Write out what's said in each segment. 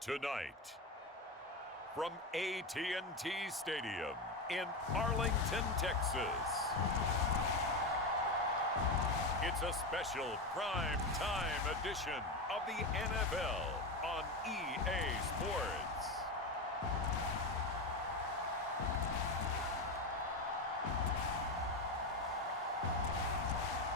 Tonight, from AT&T Stadium in Arlington, Texas, it's a special prime time edition of the NFL on EA Sports.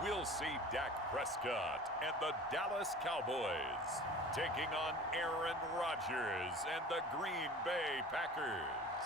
We'll see Dak Prescott and the Dallas Cowboys taking on Aaron Rodgers and the Green Bay Packers.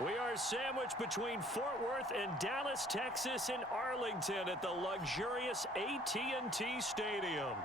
We are sandwiched between Fort Worth and Dallas, Texas, and Arlington at the luxurious AT&T Stadium.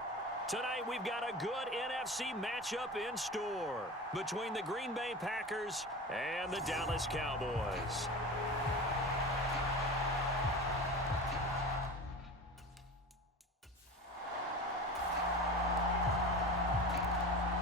Tonight, we've got a good NFC matchup in store between the Green Bay Packers and the Dallas Cowboys.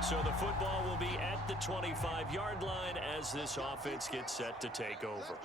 So the football will be at the 25-yard line as this offense gets set to take over.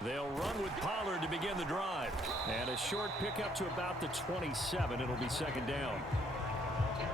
They'll run with Pollard to begin the drive. And a short pickup to about the 27. It'll be second down.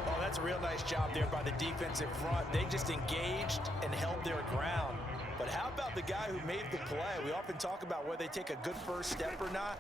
Oh, that's a real nice job there by the defensive front. They just engaged and held their ground. But how about the guy who made the play? We often talk about whether they take a good first step or not.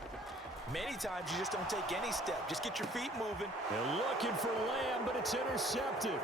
Many times you just don't take any step. Just get your feet moving. They're looking for Lamb, but it's intercepted.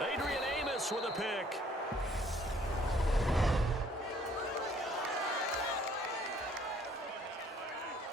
Adrian Amos with a pick.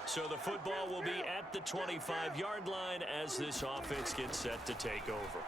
So the football will be at the 25-yard line as this offense gets set to take over.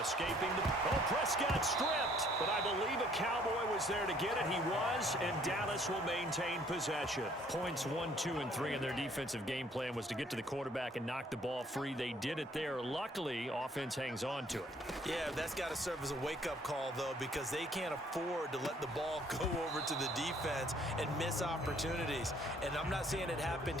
Escaping the... Oh, Prescott stripped. But I believe a Cowboy was there to get it. He was, and Dallas will maintain possession. Points 1, 2, and 3 in their defensive game plan was to get to the quarterback and knock the ball free. They did it there. Luckily, offense hangs on to it. Yeah, that's got to serve as a wake-up call, though, because they can't afford to let the ball go over to the defense and miss opportunities. And I'm not saying it happened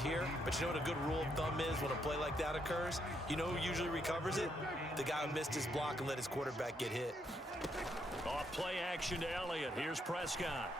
here, but you know what a good rule of thumb is when a play like that occurs? You know who usually recovers it? The guy who missed his block and let his quarterback get hit. Off play action to Elliott. Here's Prescott.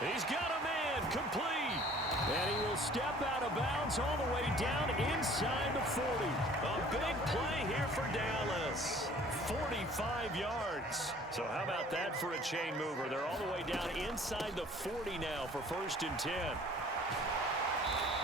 He's got a man complete. And he will step out of bounds all the way down inside the 40. A big play here for Dallas. 45 yards. So how about that for a chain mover? They're all the way down inside the 40 now for 1st and 10.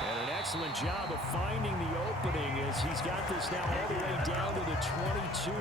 And an excellent job of finding the opening as he's got this now all the way down to the 22.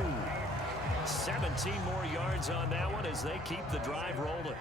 17 more yards on that one as they keep the drive rolling.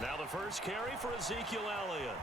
Now the first carry for Ezekiel Elliott.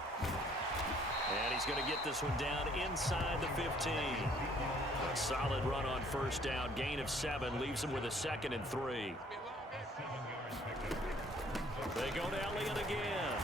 And he's going to get this one down inside the 15. A solid run on first down. Gain of 7 leaves him with a 2nd and 3. They go to Elliott again.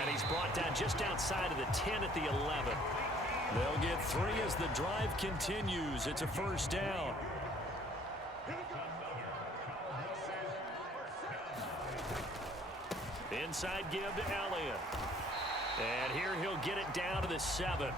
And he's brought down just outside of the 10 at the 11. They'll get 3 as the drive continues. It's a first down. Inside give to Elliott. And here he'll get it down to the 7.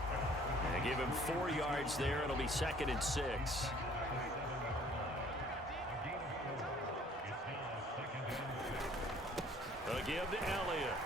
And give him 4 yards there. It'll be 2nd and 6. A give to Elliott.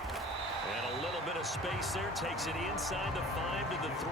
And a little bit of space there. Takes it inside the 5 to the 3.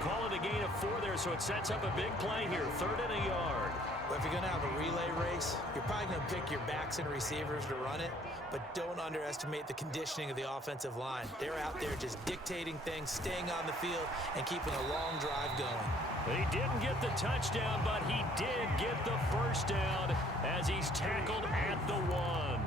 Call it a gain of 4 there, so it sets up a big play here. 3rd and a yard. But if you're going to have a relay race, you're probably going to pick your backs and receivers to run it, but don't underestimate the conditioning of the offensive line. They're out there just dictating things, staying on the field, and keeping a long drive going. He didn't get the touchdown, but he did get the first down as he's tackled at the 1.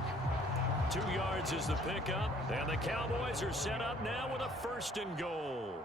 2 yards is the pickup, and the Cowboys are set up now with a 1st and goal.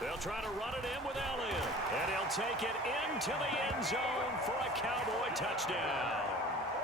They'll They'll try to run it in with Elliott. And he'll take it into the end zone for a Cowboy touchdown.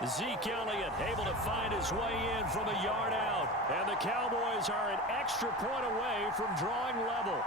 Zeke Elliott able to find his way in from a yard out. And the Cowboys are an extra point away from drawing level.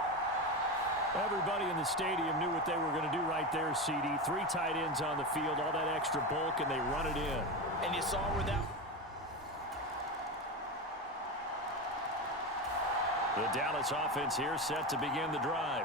Everybody in the stadium knew what they were going to do right there, CD. 3 tight ends on the field, all that extra bulk, and they run it in. And you saw where that... The Dallas offense here set to begin the drive.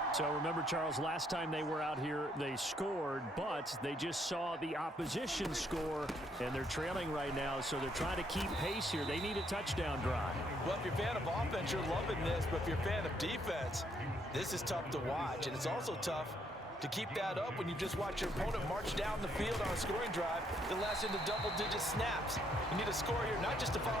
So remember, Charles, last time they were out here, they scored, but they just saw the opposition score, and they're trailing right now, so they're trying to keep pace here. They need a touchdown drive. Well, if you're a fan of offense, you're loving this, but if you're a fan of defense, this is tough to watch, and it's also tough to keep that up when you just watch your opponent march down the field on a scoring drive that lasts into double-digit snaps. You need a score here, not just to follow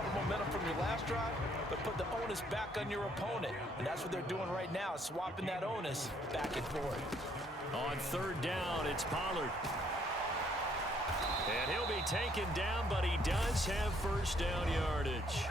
the momentum from your last drive, but put the onus back on your opponent. And that's what they're doing right now, swapping that onus back and forth. On 3rd down, it's Pollard. And he'll be taken down, but he does have first down yardage.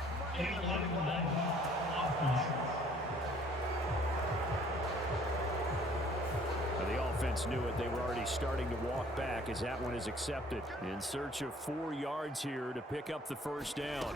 The offense knew it. They were already starting to walk back as that one is accepted. In search of 4 yards here to pick up the first down.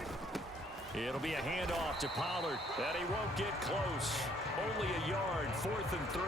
It'll be a handoff to Pollard, and he won't get close. Only a yard, 4th and 3.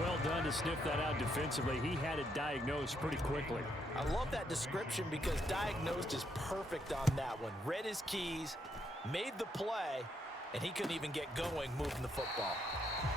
Well done to sniff that out defensively. He had it diagnosed pretty quickly. I love that description because diagnosed is perfect on that one. Read his keys, made the play, and he couldn't even get going moving the football.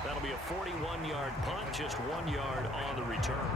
That'll be a 41-yard punt, just 1 yard on the return.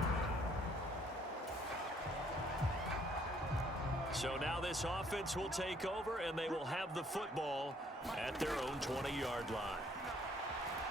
So now this offense will take over, and they will have the football at their own 20-yard line.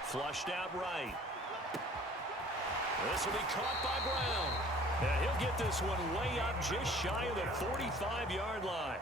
Flushed out right. This will be caught by Brown. And he'll get this one way up just shy of the 45-yard line.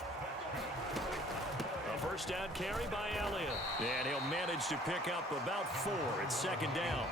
A first down carry by Elliott. And he'll manage to pick up about 4. It's 2nd down.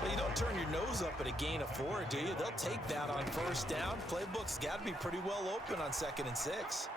Well, you don't turn your nose up at a gain of 4, do you? They'll take that on first down. Playbook's got to be pretty well open on 2nd and 6.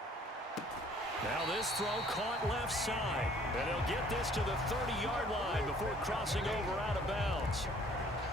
Now this throw caught left side. And he'll get this to the 30-yard line before crossing over out of bounds.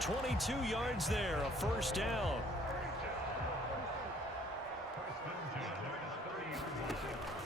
22 yards there, a first down.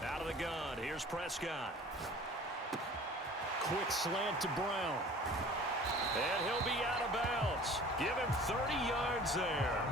Out of the gun, here's Prescott. Quick slant to Brown. And he'll be out of bounds. Give him 30 yards there.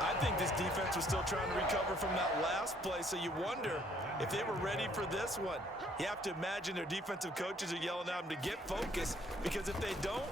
I think this defense was still trying to recover from that last play, so you wonder if they were ready for this one. You have to imagine their defensive coaches are yelling at them to get focused, because if they don't,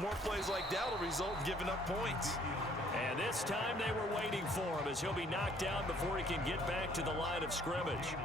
more plays like that will result in giving up points. And this time they were waiting for him as he'll be knocked down before he can get back to the line of scrimmage.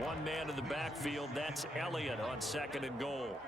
1 man in the backfield, that's Elliott on 2nd and goal.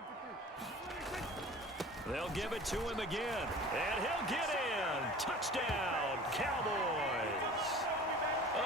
They'll give it to him again, and he'll get in. Touchdown, Cowboys.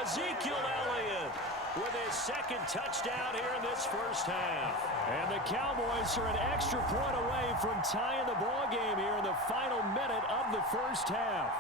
Ezekiel Elliott with his 2nd touchdown here in this first half. And the Cowboys are an extra point away from tying the ball game here in the final minute of the first half.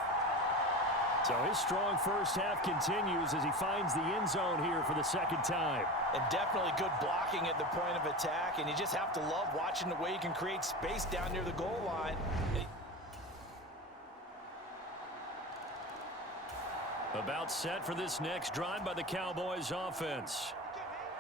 So his strong first half continues as he finds the end zone here for the 2nd time. And definitely good blocking at the point of attack, and you just have to love watching the way you can create space down near the goal line. About set for this next drive by the Cowboys offense.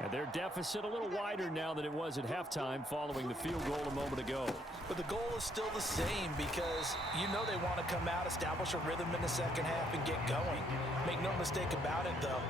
And their deficit a little wider now than it was at halftime following the field goal a moment ago. But the goal is still the same because you know they want to come out, establish a rhythm in the 2nd half, and get going. Make no mistake about it, though.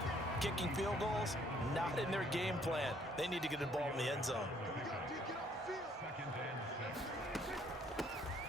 Kicking field goals, not in their game plan. They need to get the ball in the end zone.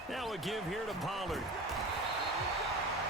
Now a give here to Pollard.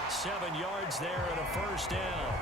7 yards there and a first down.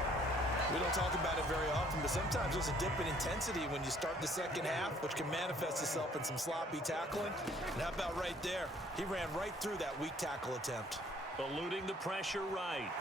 We don't talk about it very often, but sometimes there's a dip in intensity when you start the 2nd half, which can manifest itself in some sloppy tackling. And how about right there? He ran right through that weak tackle attempt. Eluding the pressure right.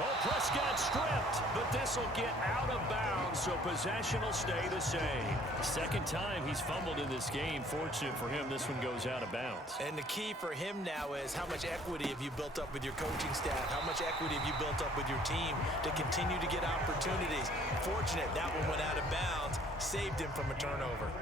Oh, Prescott stripped, but this will get out of bounds, so possession will stay the same. 2nd time he's fumbled in this game. Fortunate for him, this one goes out of bounds. And the key for him now is how much equity have you built up with your coaching staff? How much equity have you built up with your team to continue to get opportunities? Fortunate that one went out of bounds, saved him from a turnover.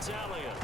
It's Elliott.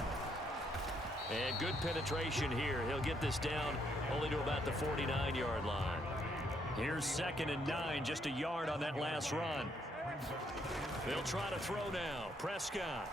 And good penetration here. He'll get this down only to about the 49-yard line. Here's 2nd and 9, just a yard on that last run. They'll try to throw now. Prescott.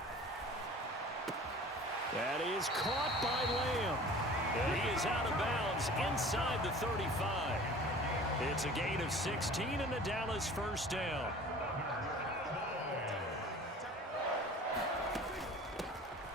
That is caught by Lamb. And he is out of bounds inside the 35. It's a gain of 16 and the Dallas first down.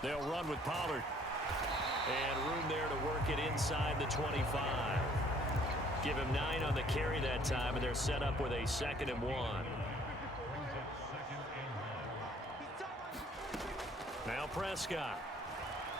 They'll run with Pollard. And room there to work it inside the 25. Give him 9 on the carry that time, and they're set up with a 2nd and 1. Now Prescott.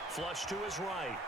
Flush to his right.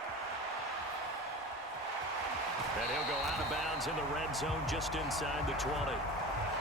And he'll go out of bounds in the red zone just inside the 20.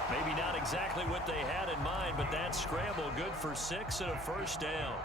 Maybe not exactly what they had in mind, but that scramble good for 6 and a first down.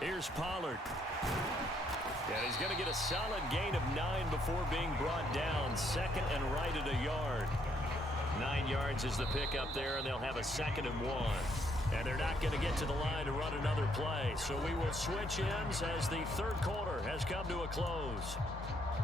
Here's Pollard. And he's going to get a solid gain of 9 before being brought down. 2nd and right at a yard. 9 yards is the pickup there, and they'll have a 2nd and 1. And they're not going to get to the line to run another play. So we will switch ends as the third quarter has come to a close.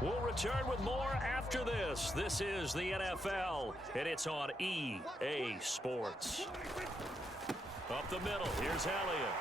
We'll return with more after this. This is the NFL, and it's on EA Sports. Up the middle, here's Elliott.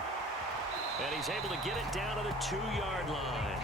And he's able to get it down to the 2-yard line.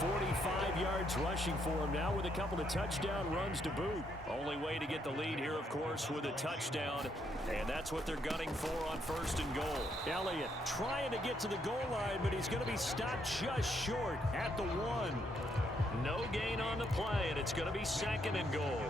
45 yards rushing for him now with a couple of touchdown runs to boot. Only way to get the lead here, of course, with a touchdown. And that's what they're gunning for on 1st and goal. Elliott trying to get to the goal line, but he's going to be stopped just short at the 1. No gain on the play, and it's going to be 2nd and goal.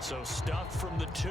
So stuffed from the 2,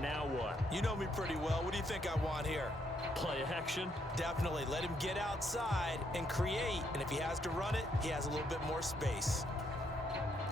now what? You know me pretty well. What do you think I want here? Play action? Definitely. Let him get outside and create. And if he has to run it, he has a little bit more space.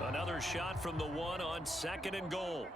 Another shot from the 1 on 2nd and goal.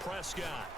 Prescott.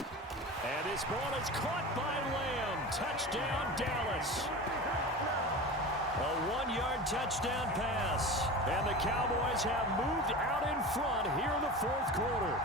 And this ball is caught by Lamb. Touchdown, Dallas. A 1-yard touchdown pass. And the Cowboys have moved out in front here in the 4th quarter.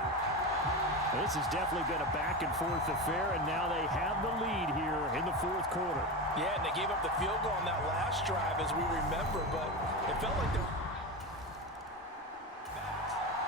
This has definitely been a back-and-forth affair, and now they have the lead here in the 4th quarter. Yeah, and they gave up the field goal on that last drive, as we remember, but it felt like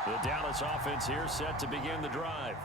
the Dallas offense here set to begin the drive.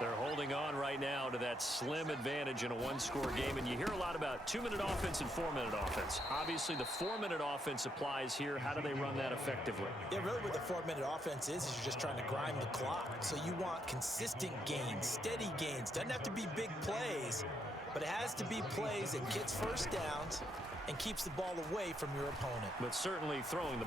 They're holding on right now to that slim advantage in a 1-score game, and you hear a lot about 2-minute offense and 4-minute offense. Obviously, the 4-minute offense applies here. How do they run that effectively? Yeah, really what the 4-minute offense is you're just trying to grind the clock. So you want consistent gains, steady gains. Doesn't have to be big plays, but it has to be plays that gets first downs and keeps the ball away from your opponent. But certainly throwing the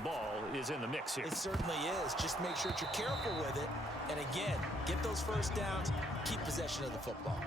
ball is in the mix here. It certainly is. Just make sure that you're careful with it. And again, get those first downs, keep possession of the football.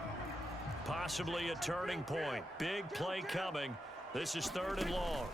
Possibly a turning point. Big play coming. This is 3rd and long.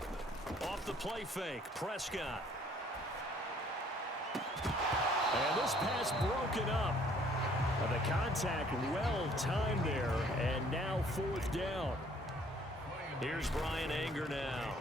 Off the play fake, Prescott. And this pass broken up. The contact well timed there, and now 4th down. Here's Brian Anger now,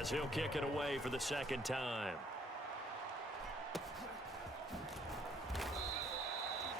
as he'll kick it away for the 2nd time.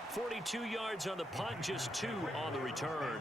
42 yards on the punt, just 2 on the return.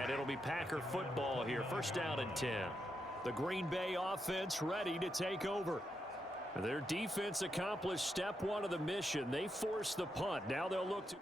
And it'll be Packer football here. 1st down and 10. The Green Bay offense ready to take over. Their defense accomplished step 1 of the mission. They forced the punt. Now they'll look to...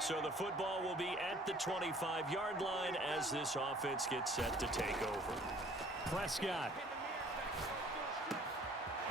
So the football will be at the 25-yard line as this offense gets set to take over. Prescott.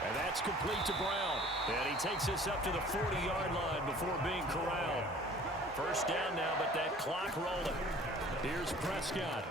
And that's complete to Brown. And he takes us up to the 40-yard line before being corralled. 1st down now, but that clock rolling. Here's Prescott.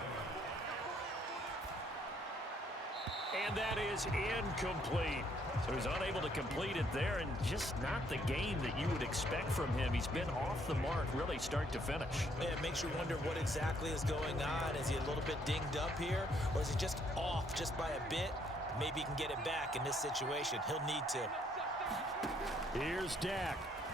And that is incomplete. So he's unable to complete it there, and just not the game that you would expect from him. He's been off the mark really start to finish. Yeah, it makes you wonder what exactly is going on. Is he a little bit dinged up here, or is he just off just by a bit? Maybe he can get it back in this situation. He'll need to. Here's Dak.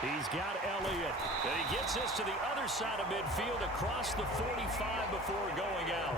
He's got Elliott. And he gets Gets this to the other side of midfield across the 45 before going out.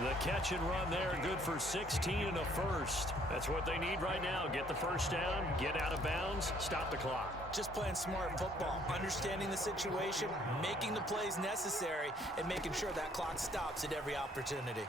The catch and run there, good for 16 and a first. That's what they need right now. Get the first down, get out of bounds, stop the clock. Just playing smart football, understanding the situation, making the plays necessary, and making sure that clock stops at every opportunity.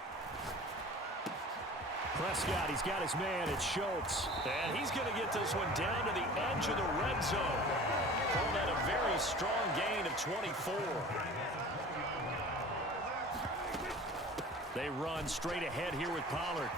Prescott, he's got his man. It's Schultz. And he's going to get this one down to the edge of the red zone. Call that a very strong gain of 24. They run straight ahead here with Pollard.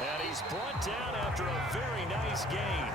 And he's brought down after a very nice gain.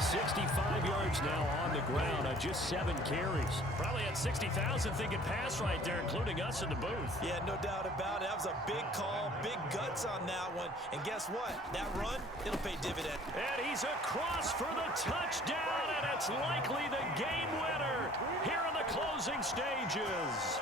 65 yards now on the ground on just 7 carries. Probably had 60,000 thinking pass right there, including us in the booth. Yeah, no doubt about it. That was a big call, big guts on that one. And guess what? That run, it'll pay dividend. And he's across for the touchdown, and it's likely the game winner here in the closing stages.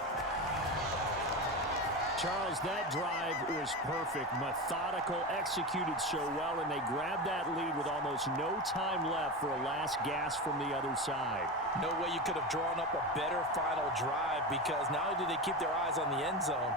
Charles, that drive was perfect, methodical, executed so well, and they grabbed that lead with almost no time left for a last gasp from the other side. No way you could have drawn up a better final drive, because not only did they keep their eyes on the end zone,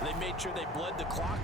they made sure they bled the clock.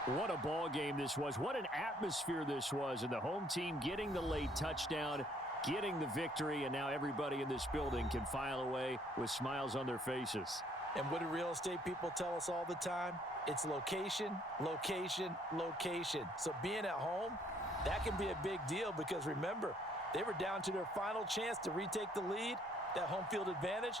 What a ball game this was. What an atmosphere this was, and the home team getting the late touchdown, getting the victory, and now everybody in this building can file away with smiles on their faces. And what do real estate people tell us all the time? It's location, location, location. So being at home, that can be a big deal, because remember, they were down to their final chance to retake the lead. That home field advantage,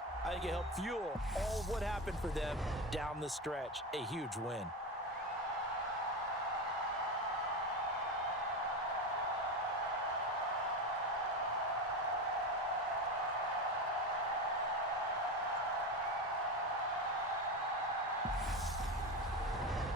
I think it helped fuel all of what happened for them down the stretch. A huge win.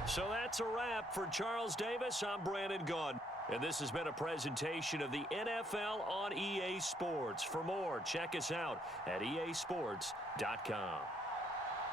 So that's a wrap for Charles Davis. I'm Brandon Gunn. And this has been a presentation of the NFL on EA Sports. For more, check us out at easports.com.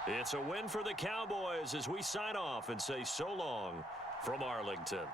It's a win for the Cowboys as we sign off and say so long from Arlington.